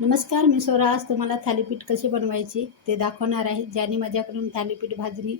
नमस्कार, मी स्वरा. आज तुम्हाला थालीपीठ कशी बनवायची ते दाखवणार आहे. ज्यांनी माझ्याकडून थालीपीठ भाजणी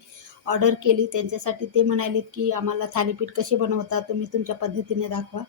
ऑर्डर केली त्यांच्यासाठी ते म्हणालेत, की आम्हाला थालीपीठ कशी बनवता तुम्ही तुमच्या पद्धतीने दाखवा.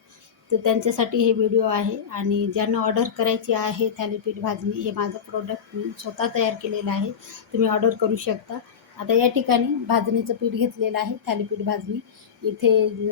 तर त्यांच्यासाठी हे व्हिडिओ आहे आणि ज्यांना ऑर्डर करायची आहे थालीपीठ भाजणी, हे माझं प्रोडक्ट मी स्वतः तयार केलेलं आहे. तुम्ही ऑर्डर करू शकता. आता या ठिकाणी भाजणीचं पीठ घेतलेलं आहे, थालीपीठ भाजणी. इथे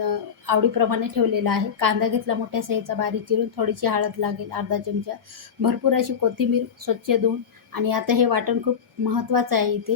आवडीप्रमाणे ठेवलेलं आहे. कांदा घेतला मोठ्या साईजचा बारीक चिरून, थोडीशी हळद लागेल अर्धा चमचा, भरपूर अशी कोथिंबीर स्वच्छ धुवून. आणि आता हे वाटण खूप महत्त्वाचं आहे. इथे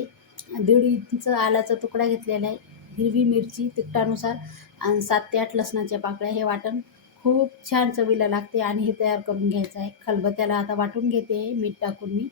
1.5 इंच आलाचा तुकडा घेतलेला आहे, हिरवी मिरची तिखटानुसार आणि 7 ते 8 लसणाच्या पाकळ्या. हे वाटण खूप छान चवीला लागते आणि हे तयार करून घ्यायचं आहे. खलबत्त्याला आता वाटून घेते मीठ टाकून मी.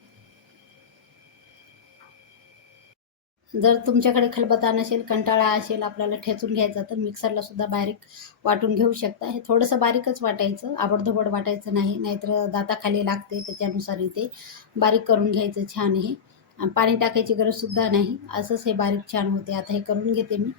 जर तुमच्याकडे खलबत्ता नसेल, कंटाळा असेल आपल्याला ठेचून घ्यायचा, तर मिक्सरला सुद्धा बारीक वाटून घेऊ शकता. हे थोडंसं बारीकच वाटायचं, आबडधोबड वाटायचं नाही, नाहीतर दाताखाली लागते. त्याच्यानुसार इथे बारीक करून घ्यायचं छान हे. आणि पाणी टाकायची गरजसुद्धा नाही, असंच हे बारीक छान होते. आता हे करून घेते मी.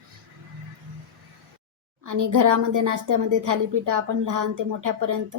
आणि घरामध्ये नाश्त्यामध्ये थालीपीठ आपण लहान ते मोठ्यापर्यंत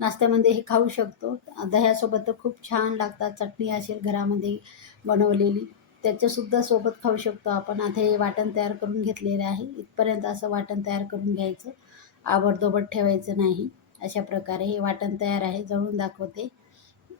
नाश्त्यामध्ये हे खाऊ शकतो. दह्यासोबत तर खूप छान लागतात. चटणी असेल घरामध्ये बनवलेली, त्याच्यासुद्धा सोबत खाऊ शकतो आपण. आता हे वाटण तयार करून घेतलेलं आहे. इथपर्यंत असं वाटण तयार करून घ्यायचं, आबडधोबड ठेवायचं नाही. अशा प्रकारे हे वाटण तयार आहे. जळून दाखवते.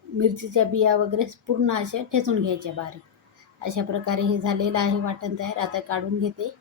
मिरचीच्या बिया वगैरे पूर्ण अशा ठेचून घ्यायच्या बारीक. अशा प्रकारे हे झालेलं आहे वाटण तयार. आता काढून घेते.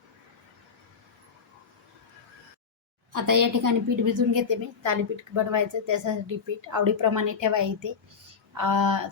आता या ठिकाणी पीठ भिजवून घेते मी. थालीपीठ बनवायचं त्यासाठी पीठ आवडीप्रमाणे ठेवा इथे.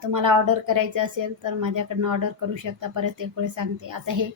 तुम्हाला ऑर्डर करायचं असेल तर माझ्याकडनं ऑर्डर करू शकता. परत एक वेळ सांगते. आता हे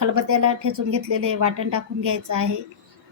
खलबत्त्याला ठेचून घेतलेले हे वाटण टाकून घ्यायचं आहे.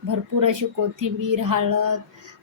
भरपूर अशी कोथिंबीर, हळद,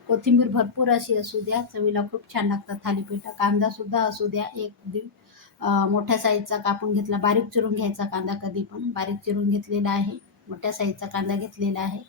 कोथिंबीर भरपूर अशी असू द्या, चवीला खूप छान लागतात थालीपीठ. कांदासुद्धा असू द्या, एक दीड मोठ्या साईजचा कापून घेतला, बारीक चिरून घ्यायचा कांदा कधी पण. बारीक चिरून घेतलेला आहे, मोठ्या साईजचा कांदा घेतलेला आहे.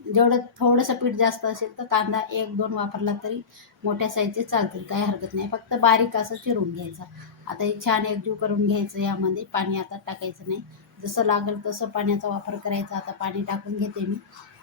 जेवढं थोडंसं पीठ जास्त असेल तर कांदा 1-2 वापरला तरी मोठ्या साईजचे चालतील, काही हरकत नाही. फक्त बारीक असं चिरून घ्यायचं. आता हे छान एकजीव करून घ्यायचं. यामध्ये पाणी आता टाकायचं नाही, जसं लागेल तसं पाण्याचा वापर करायचा. आता पाणी टाकून घेते मी.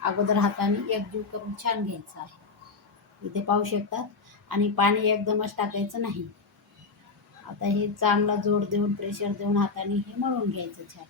अगोदर हाताने एकजीव करून छान घ्यायचं आहे, इथे पाहू शकतात. आणि पाणी एकदमच टाकायचं नाही. आता हे चांगला जोर देऊन, प्रेशर देऊन हाताने हे मळून घ्यायचं छान.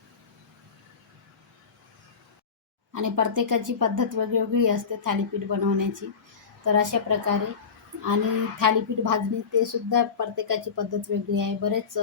आणि प्रत्येकाची पद्धत वेगवेगळी असते थालीपीठ बनवण्याची. तर अशा प्रकारे. आणि थालीपीठ भाजणी ते सुद्धा प्रत्येकाची पद्धत वेगळी आहे. बरेच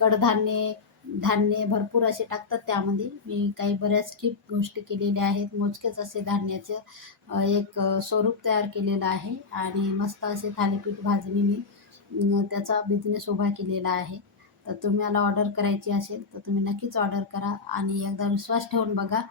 कडधान्ये, धान्य भरपूर असे टाकतात त्यामध्ये. मी काही बऱ्याच स्किप गोष्टी केलेल्या आहेत. मोजकेच असे धान्याचं एक स्वरूप तयार केलेलं आहे आणि मस्त असे थालीपीठ भाजणी मी त्याचा बिझनेस उभा केलेला आहे. तर तुम्हाला ऑर्डर करायची असेल तर तुम्ही नक्कीच ऑर्डर करा आणि एकदा विश्वास ठेवून बघा.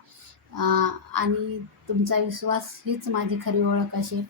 आणि तुमचा विश्वास हीच माझी खरी ओळख असेल.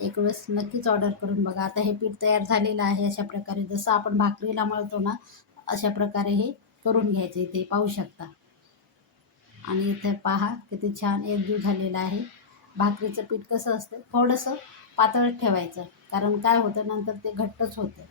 एक वेळेस नक्कीच ऑर्डर करून बघा. आता हे पीठ तयार झालेलं आहे. अशा प्रकारे जसं आपण भाकरीला मळतो ना, अशा प्रकारे हे करून घ्यायचं. इथे पाहू शकता. आणि इथे पहा किती छान एकजीव झालेला आहे. भाकरीचं पीठ कसं असतं, थोडंसं पातळ ठेवायचं, कारण काय होतं नंतर ते घट्टच होतं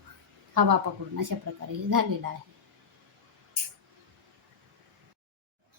हवा पकडून. अशा प्रकारे हे झालेलं आहे.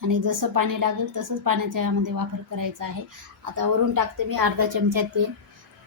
आणि जसं पाणी लागेल तसंच पाण्याच्या यामध्ये वापर करायचा आहे. आता वरून टाकते मी अर्धा चमचा तेल.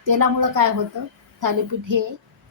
तेलामुळं काय होतं, थालीपीठ हे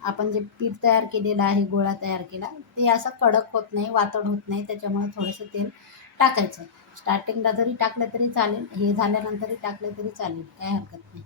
आपण जे पीठ तयार केलेलं आहे, गोळा तयार केला, ते असं कडक होत नाही, वातड होत नाही. त्याच्यामुळे थोडंसं तेल टाकायचं. स्टार्टिंगला जरी टाकलं तरी चालेल, हे झाल्यानंतरही टाकलं तरी चालेल, काही हरकत नाही.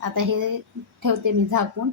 आता हे ठेवते मी झाकून.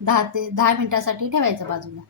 10 मिनिटासाठी ठेवायचं बाजूला.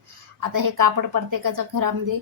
आता हे कापड प्रत्येकाच्या घरामध्ये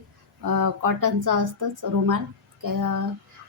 कॉटनचं असतंच रुमाल.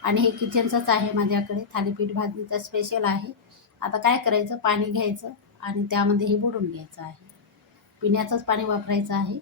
आणि हे किचनचंच आहे माझ्याकडे. थालीपीठ भाजणीचा स्पेशल आहे. आता काय करायचं, पाणी घ्यायचं आणि त्यामध्ये हे बुडवून घ्यायचं आहे. पिण्याचंच पाणी वापरायचं आहे.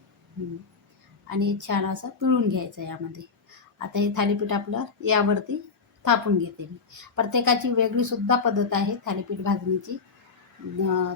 आणि छान असं पिळून घ्यायचं यामध्ये. आता हे थालीपीठ आपलं यावरती थापून घेते मी. प्रत्येकाची वेगळी सुद्धा पद्धत आहे थालीपीठ भाजणीची.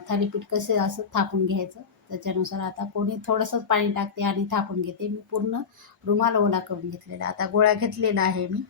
थालीपीठ कसे असं थापून घ्यायचं त्याच्यानुसार. आता कोणी थोडंसंच पाणी टाकते आणि थापून घेते. मी पूर्ण रुमाल ओला करून घेतलेला. आता गोळा घेतलेला आहे मी.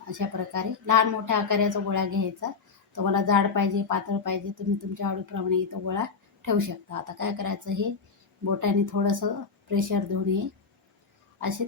अशा प्रकारे लहान मोठ्या आकाराचा गोळा घ्यायचा. तुम्हाला जाड पाहिजे, पातळ पाहिजे, तुम्ही तुमच्या आवडीप्रमाणे इथं गोळा ठेवू शकता. आता काय करायचं, हे बोटाने थोडंसं प्रेशर देऊन हे असे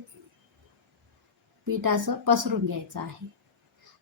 पीठ असं पसरून घ्यायचं आहे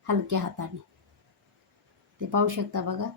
हलक्या हाताने. ते पाहू शकता बघा.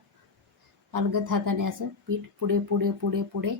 अलगद हाताने असं पीठ पुढे पुढे पुढे पुढे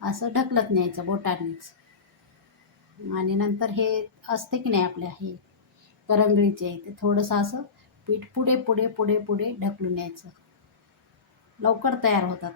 असं ढकलत न्यायचं बोटानेच. आणि नंतर हे असते की नाही आपल्या हे करंगळीचे, ते थोडंसं असं पीठ पुढे पुढे पुढे पुढे ढकलून न्यायचं. लवकर तयार होतात.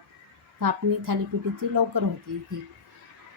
थापणी थालीपीठाची लवकर होते इथे.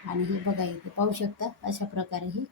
आणि हे बघा इथे पाहू शकता, अशा प्रकारे हे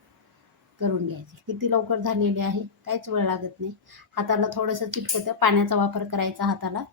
करून घ्यायचे. किती लवकर झालेले आहे, काहीच वेळ लागत नाही. हाताला थोडंसं चिटकतं, पाण्याचा वापर करायचा हाताला.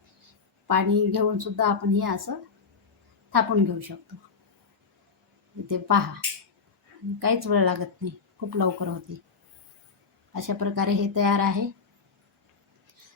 पाणी घेऊन सुद्धा आपण हे असं थापून घेऊ शकतो. इथे पहा, काहीच वेळ लागत नाही, खूप लवकर होते. अशा प्रकारे हे तयार आहे.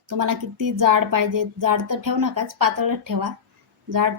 तुम्हाला किती जाड पाहिजे, जाड तर ठेवू नकाच, पातळच ठेवा. जाड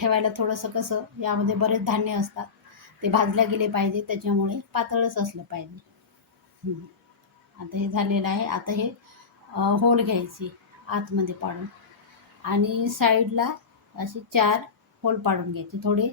ठेवायला थोडंसं कसं, यामध्ये बरेच धान्य असतात, ते भाजल्या गेले पाहिजे, त्याच्यामुळे पातळच असलं पाहिजे. आता हे झालेलं आहे. आता हे होल घ्यायची आतमध्ये पाडून, आणि साईडला असे 4 होल पाडून घ्यायचे. थोडे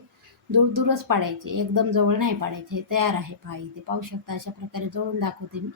दूर दूरच पाडायचे, एकदम जवळ नाही पाडायचे. हे तयार आहे पहा, इथे पाहू शकता. अशा प्रकारे जवळून दाखवते मी.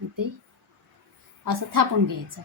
इथे असं थापून घ्यायचं.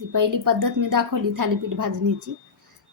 ती पहिली पद्धत मी दाखवली थालीपीठ भाजणीची.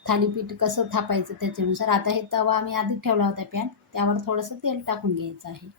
थालीपीठ कसं थापायचं त्याच्यानुसार. आता हे तवा आम्ही आधी ठेवला होता पॅन, त्यावर थोडंसं तेल टाकून घ्यायचं आहे.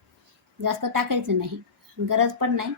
जास्त टाकायचं नाही, गरज पण नाही.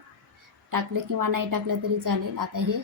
टाकले किंवा नाही टाकलं तरी चालेल. आता हे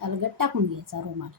अलगद टाकून घ्यायचा रुमाल.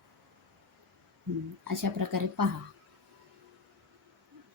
अशा प्रकारे पहा.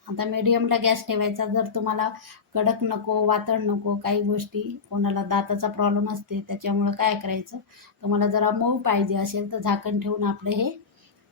आता मीडियमला गॅस ठेवायचा. जर तुम्हाला कडक नको, वातळ नको, काही गोष्टी, कोणाला दाताचा प्रॉब्लेम असते, त्याच्यामुळं काय करायचं, तुम्हाला जरा मऊ पाहिजे असेल तर झाकण ठेवून आपलं हे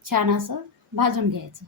छान असं भाजून घ्यायचं.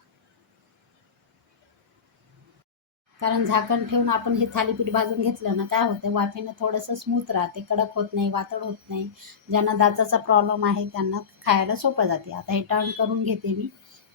कारण झाकण ठेवून आपण हे थालीपीठ भाजून घेतलं ना, काय होतं, वाफेनं थोडंसं स्मूथ राहते, कडक होत नाही, वातळ होत नाही. ज्यांना दाताचा प्रॉब्लेम आहे त्यांना खायला सोपं जाते. आता हे टर्न करून घेते मी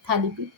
थालीपीठ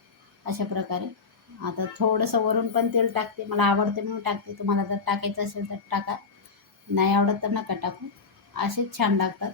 अशा प्रकारे. आता थोडंसं वरून पण तेल टाकते, मला आवडते म्हणून टाकते. तुम्हाला जर टाकायचं असेल तर टाका, नाही आवडत तर नका टाकू. असेच छान लागतात,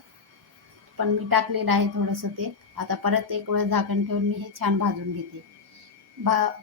पण मी टाकलेलं आहे थोडंसं तेल. आता परत एक वेळेस झाकण ठेवून मी हे छान भाजून घेते.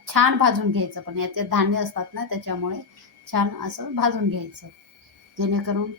छान भाजून घ्यायचं, पण याच्यात धान्य असतात ना, त्याच्यामुळे छान असं भाजून घ्यायचं, जेणेकरून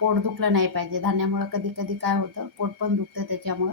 पोट दुखलं नाही पाहिजे. धान्यामुळं कधी कधी काय होतं, पोट पण दुखतं, त्याच्यामुळं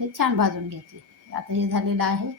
हे छान भाजून घ्यायचे. आता हे झालेलं आहे,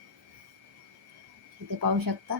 इथे पाहू शकता.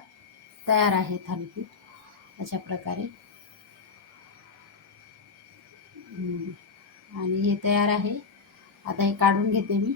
तयार आहे थालीपीठ अशा प्रकारे. आणि हे तयार आहे. आता हे काढून घेते मी.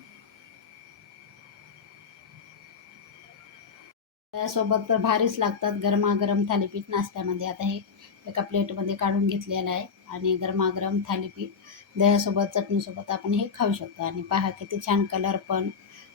त्यासोबत तर भारीच लागतात गरमागरम थालीपीठ नाश्त्यामध्ये. आता हे एका प्लेटमध्ये काढून घेतलेलं आहे, आणि गरमागरम थालीपीठ दह्यासोबत, चटणीसोबत आपण हे खाऊ शकतो. आणि पहा किती छान कलर पण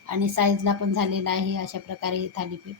आणि साईजला पण झालेला आहे. अशा प्रकारे हे थालीपीठ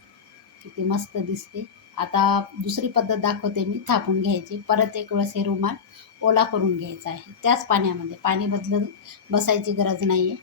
किती मस्त दिसते. आता दुसरी पद्धत दाखवते मी थापून घ्यायची. परत एक वेळेस हे रुमाल ओला करून घ्यायचा आहे, त्याच पाण्यामध्ये. पाणी बदलून बसायची गरज नाही आहे,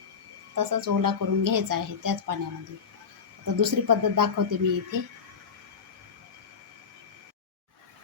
तसंच ओला करून घ्यायचा आहे त्याच पाण्यामध्ये. आता दुसरी पद्धत दाखवते मी इथे.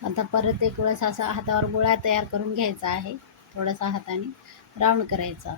आता परत एक वेळेस असा हातावर गोळा तयार करून घ्यायचा आहे, थोडासा हाताने राऊंड करायचा,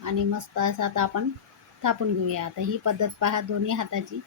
आणि मस्त असं आता आपण थापून घेऊया. आता ही पद्धत पहा, दोन्ही हाताची.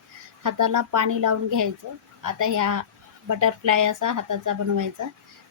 हाताला पाणी लावून घ्यायचं. आता ह्या बटरफ्लाय असा हाताचा बनवायचा,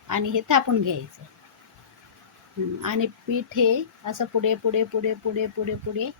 आणि हे थापून घ्यायचं. आणि पीठ हे असं पुढे पुढे पुढे पुढे पुढे पुढे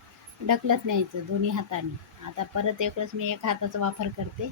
ढकलत न्यायचं दोन्ही हाताने. आता परत एक वेळेस मी एक हाताचा वापर करते,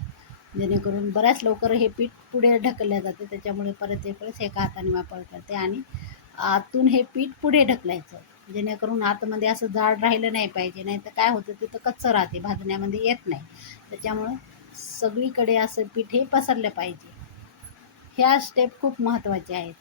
जेणेकरून बऱ्याच लवकर हे पीठ पुढे ढकललं जातं, त्याच्यामुळे परत एक वेळेस एका हाताने वापर करते. आणि आतून हे पीठ पुढे ढकलायचं, जेणेकरून आतमध्ये असं जाड राहिलं नाही पाहिजे, नाही तर काय होतं, तिथं कच्चं राहते, भाजण्यामध्ये येत नाही. त्याच्यामुळं सगळीकडे असं पीठ हे पसरलं पाहिजे. ह्या स्टेप खूप महत्त्वाच्या आहेत.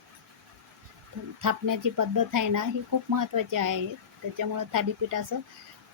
थापण्याची पद्धत आहे ना, ही खूप महत्त्वाची आहे. त्याच्यामुळं थालीपीठ असं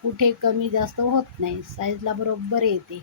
कुठे कमी जास्त होत नाही, साईजला बरोबर येते,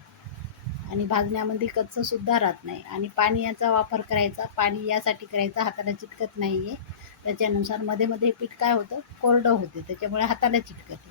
आणि भाजण्यामध्ये कच्चंसुद्धा राहत नाही. आणि पाणी याचा वापर करायचा, पाणी यासाठी करायचा, हाताला चिटकत नाही आहे, त्याच्यानुसार. मध्ये मध्ये पीठ काय होतं, कोरडं होते, त्याच्यामुळे हाताला चिटकते.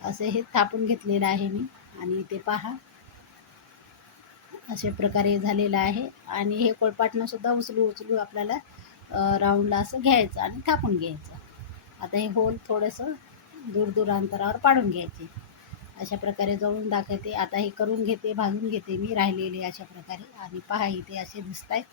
असं हे थापून घेतलेलं आहे मी. आणि ते पहा, अशा प्रकारे झालेलं आहे. आणि हे कोळपाटनंसुद्धा उचलू उचलू आपल्याला राऊंडला असं घ्यायचं आणि थापून घ्यायचं. आता हे होल थोडंसं दूर दूर अंतरावर पाडून घ्यायचे. अशा प्रकारे जळून दाखवते. आता हे करून घेते, भाजून घेते मी राहिलेले अशा प्रकारे. आणि पहा, इथे असे दिसत आहेत.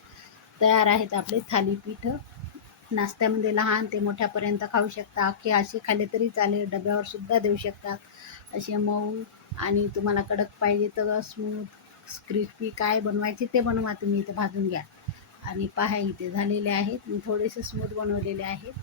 तयार आहेत आपले थालीपीठ. नाश्त्यामध्ये लहान ते मोठ्यापर्यंत खाऊ शकता. अख्खे असे खाल्ले तरी चालेल, डब्यावर सुद्धा देऊ शकतात. असे मऊ, आणि तुम्हाला कडक पाहिजे तर स्मूथ, क्रिस्पी काय बनवायचे ते बनवा तुम्ही, इथे भाजून घ्या. आणि पहा इथे झालेले आहेत, मी थोडेसे स्मूथ बनवलेले आहेत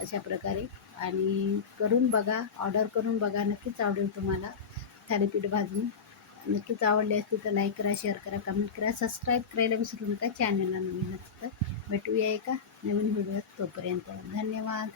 अशा प्रकारे. आणि करून बघा, ऑर्डर करून बघा, नक्कीच आवडेल तुम्हाला थालीपीठ भाजून. नक्कीच आवडले असतील तर लाईक करा, शेअर करा, कमेंट करा, सबस्क्राईब करायला विसरू नका चॅनलला नवीन असतं. भेटूया एका नवीन व्हिडिओत, तोपर्यंत धन्यवाद.